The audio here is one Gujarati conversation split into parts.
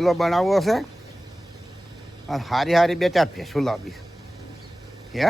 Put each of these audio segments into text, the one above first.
પેલો બનાવવો છે અને હારી હારી 2-4 ભેંસું લાવી હે,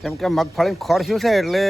કેમ કે મગફળી ખોરશું છે એટલે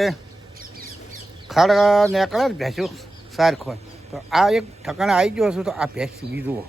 ખાડ નીકળે ને ભેંસું સારખો. તો આ એક ઠકાણે આવી ગયો છું. તો આ ભેંસ બીજું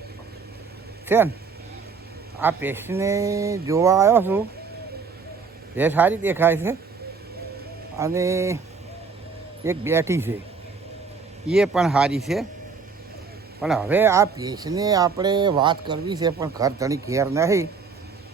છે ને, આ ભેંસને જોવા આવ્યો છું. ભેંસ સારી દેખાય છે અને એક બેઠી છે એ પણ સારી છે. પણ હવે આ ભેંસને આપણે વાત કરવી છે, પણ ઘર ધણી ઘેર નહીં.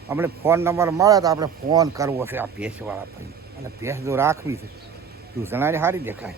આપણે ફોન નંબર મળે તો આપણે ફોન કરવો છે આ ભેંસવાળા ભાઈ, અને ભેંસ જો રાખવી છે. દૂધણાની સારી દેખાય,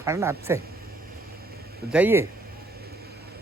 ખરનાથ છે. તો જઈએ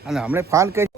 અને હમણાં ફોન કરી.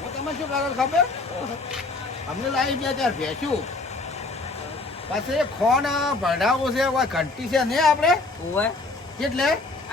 હું તમે શું કરો ખબર, અમને લાવી 2-4 ભેંસું, પછી ખોણ ભરડાવું છે, કોઈ ઘંટી છે નહીં આપણે એટલે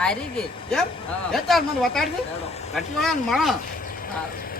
આરી કે કેમ એ તાર મને બતાડજે. ઘંટીવાળાને મળે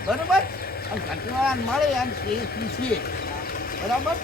બરાબર, અને ઘંટીવાળાને મળે અને પીસીએ બરાબર.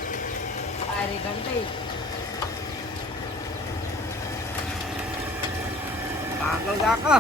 આરી ઘંટી આગળ જાકો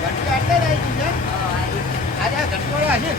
ઘંટી આટલે રહી ગઈ છે. આજે આ ઘંટીવાળા છે.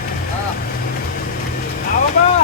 આવો બા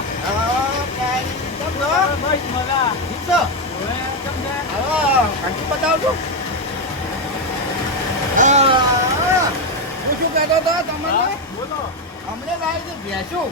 ઘંટી બતાવજો. હું શું કહેતો હતો તમને, અમને લાવી છે ભેંસું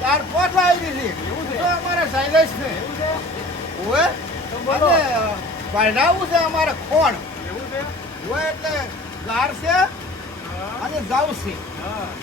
4-5 લાવી દીધી. એવું છે અમારે શૈલેષ ને ભરડાવું છે અમારે ખોણ. એવું છે એટલે ગાર છે અને જવ છે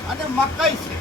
અને મકાઈ છે,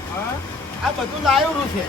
આ બધું લાવેલું છે.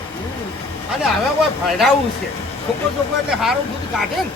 અને હવે કોઈ ભરડાવું છે છોકરો એટલે સારું દૂધ કાઢે ને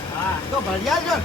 તો ભર્યા છે ને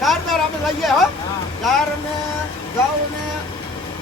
તાર અમે લઈએ હો. ગાર ને ઘઉં ને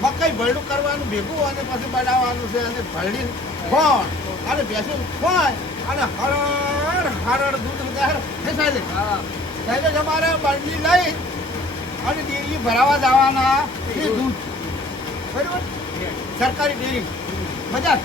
મકાઈ ભરડું કરવાનું ભેગું અને પછી બનાવવાનું છે. અને ભરડી ખોણ અને ભેંસું ખોણ અને હરડ દૂધ સાહેબ અમારે બરડી લઈ અને ડેરી ભરાવા જવાના એ દૂધ બરાબર, સરકારી ડેરી મજા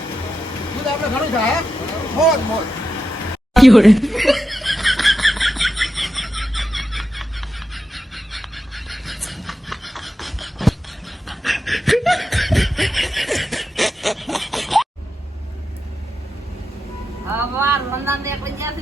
દૂધ આપણે ઘણું થાય. મોજ મોજ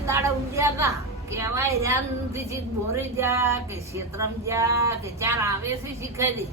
દાડા ઊંઘ્યા કા કેવાય જાન થી બોરી જા કે ક્ષેત્રમ જા કે ચાર આવે છે શીખાઈ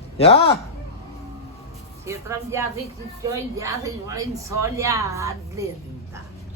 ક્ષેત્રમ જા થી ચોઈ જા થી વળીને સોલ્યા આટલે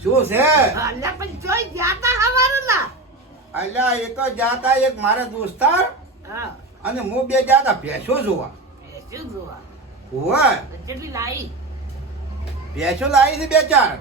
શું છે અલ્યા પણ ચોઈ જાતા હવારું ના અલ્યા એ તો જાતા એક મારા દોસ્તાર અને હું 2 જાતા ભેંસો જોવા. શું જોવા હોય કેટલી લાઈ ભેંસો લાવી છે 2-4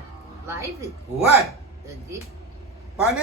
લાઈ છે હોય. પણ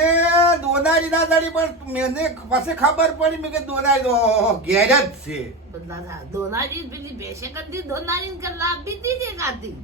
દોનારી ના દાડી પણ મને પાસે ખબર પડી મેં કે દોનારી તો ઘેર જ છે. દોનારી પેલી ભેંસે કરતી દોનારી કર લાભી હતી કે કાતી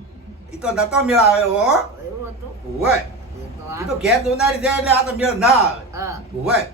એ તો નતો મેળ આવે હો. એવું હતું હોય એ તો ઘેર દોનારી જાય એટલે આ તો મેળ ના આવે. હોય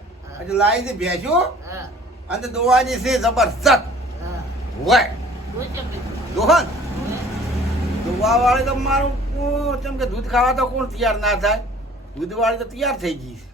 એટલે લાવી છે ભેંસો અને દોવાની છે જબરજસ્ત. હોય દોહન દોવા વાળી તો મારું કેમ કે દૂધ ખાવા તો કોણ તૈયાર ના થાય. દૂધ વાળી તો તૈયાર થઈ ગઈ છે.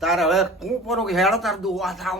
તારે હવે હું પરો કે હેડો તારે દોવા થાવ.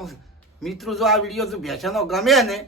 મિત્રો જો આ વિડીયો જો ભેંસનો ગમે ને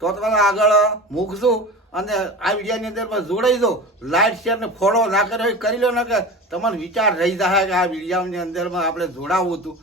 તો તમે આગળ મૂકશું અને આ વિડીયોની અંદર જોડાઈ દો. લાઈક શેર ને ફોલો ના કર્યો કરી લો ને કે તમને વિચાર રહી જાય કે આ વિડીયોની અંદરમાં આપણે જોડાવવું હતું.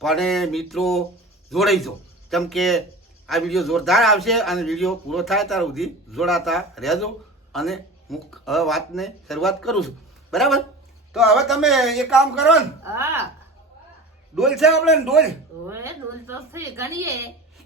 પણ મિત્રો જોડાઈ દો, કેમ કે આ વિડીયો જોરદાર આવશે અને વિડીયો પૂરો થાય ત્યાર સુધી જોડાતા રહેજો. અને હું હવે વાતને શરૂઆત કરું છું બરાબર. તો હવે તમે એક કામ કરો ને, ડોલ છે આપણે ડોલ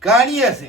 ગાણીએ છે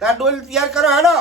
તાર ડોલ તૈયાર કરો હેડો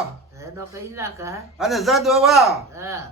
અને જ દોવા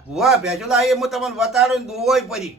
હોય ભેંસો લાવી હું તમને બતાડું ને દોવો પડી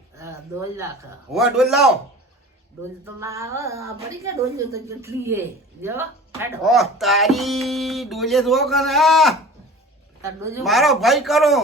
હોય. ડોલ લાવો તારી ડોલે જો કે મારો ભાઈ કરો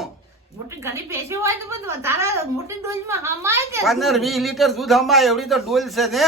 મોટી ઘણી ભેંસી હોય તો બધું વધારે મોટી ડોઝમાં હમાય કે 15-20 લીટર દૂધ હમાય એવડી તો ડોલ છે ને.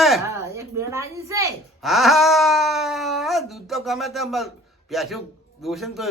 એક બેડાની છે. હા દૂધ તો ગમે તેમ ભેંસું દોશે તો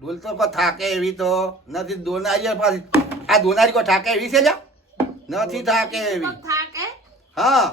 ડોલ તો કોઈ થાકે એવી તો નથી. દોનારી પાછી આ દોનારી કોઈ થાકે એવી છે લ્યા? નથી થાકે એવી. થાકે હા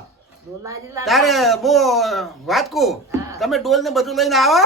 દોલાજી તારે હું વાત કહું, તમે ડોલ ને બધું લઈને આવો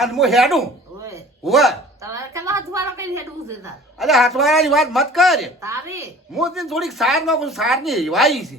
અને હું હેડું. ઓય હોય તમારે કેટલા હાથવાળો કઈ હેડવું છે તાર? અરે હાથવાળાની વાત મત કર. તારી હું તને થોડીક સાર નાખું, સાર ની હિવાઈ છે.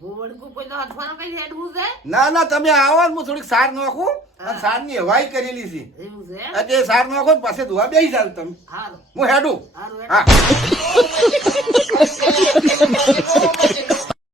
બોવડકું કોઈ હાથવાળો કઈ હેડવું છે? ના ના તમે આવો ને હું થોડીક સાર નાખું અને સાર ની હવાઈ કરેલી છે. એવું છે? એટલે સાર નાખો ને પાસે ધોવા બેસી જાવ તમે. હારું હું હેડું. હારું હા